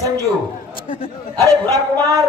संजू, अरे भुरा कुमार,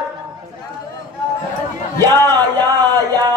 या या या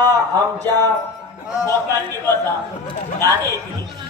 आमच्या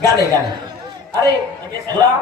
गाणे गाणे. अरे भुरा,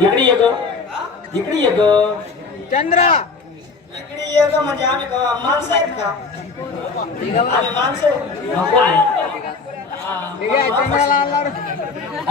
इकडे ये ग, इकडे ये ग. चंद्रा इकडे ये ग म्हणजे आम्ही माणसं आहेत का? आम्ही माणसं आहे. चंद्राला आणला.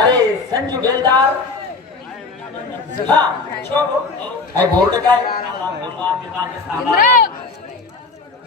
अरे संजू बेलदार. हा काय बोर्ड काय.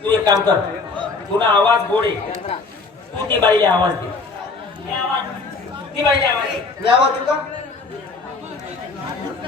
तू एक काम कर, तुला आवाज गोडे, तू ती बाईला आवाज दे. ती बाईला आवाज दे. यावं तू का?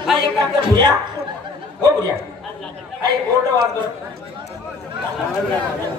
हा एक काम कर भुया, हो भुया, हा एक बोर्ड वाज बर.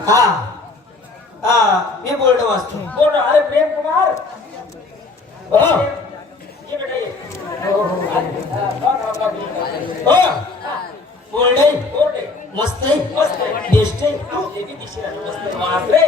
हा हा मी बोर्ड वाचतो. बोर्ड. अरे प्रेम कुमार, हो ये बेटा ये. हो हो हो बोर्ड आहे. बोर्ड आहे. मस्त आहे. मस्त आहे. बेस्ट आहे. ते बी दिशेला मस्त आहे. बापरे.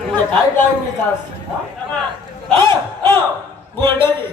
म्हणजे काय काय मी तास बोर्ड आहे.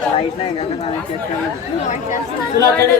लाईट नाही का तुला कडे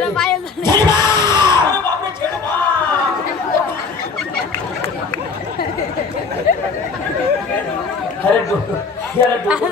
अरे बापरे,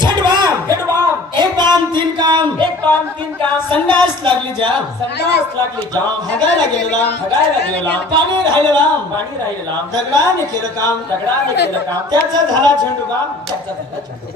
छेडू अरे एक काम तीन काम. एक काम तीन काम. संडास लागली जाम. संडास लागली जाम. हगायला गेलो लांब. हगायला गेलो लांब. पाणी राहिलं लांब. पाणी राहिलं लांब. दगडाने केलं काम. दगडाने केलं काम. त्याचा झाला झेंडू काम. त्याचा झाला चंदू.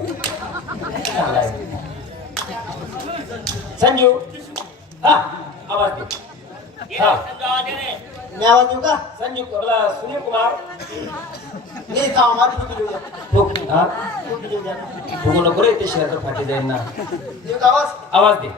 चांगलाय. संजू, हा आवाज दे. हा मी आवाज देऊ का? संजू बोला. सुनील कुमार, मी थांब माझी कुठे देऊ द्या. हा कुठे देऊ द्या. बघू नको रे, ते शहर फाटी जाईल ना. देऊ का आवाज? आवाज दे.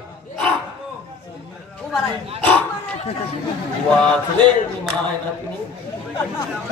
वाचले मी महाराज तिने.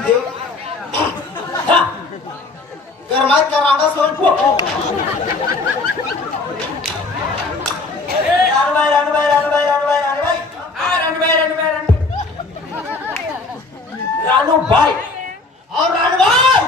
देऊ. हा गरमाईत का रांगा सोड. रानबाई रानबाई रानबाई रानबाई रानबाई. रानू बाय. और रानबाई.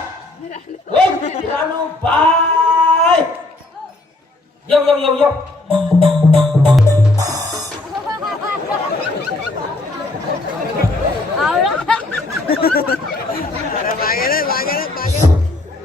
रानू बाय. यो यो यो यो.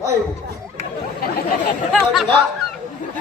ओय. ओय ना.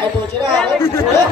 आई पोचे रे आले. ओय.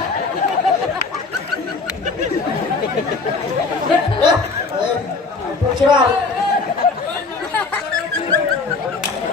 आई पोचे रे आले.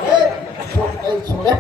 ए सोडे.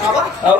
बाबा हो.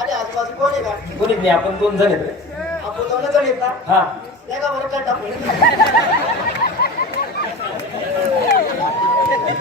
अरे आजूबाजू कोण आहे का? कोणीच नाही, आपण दोन जण आहेत. आपण दोन जण येत ना. हा नाही का बरं काय टाकू.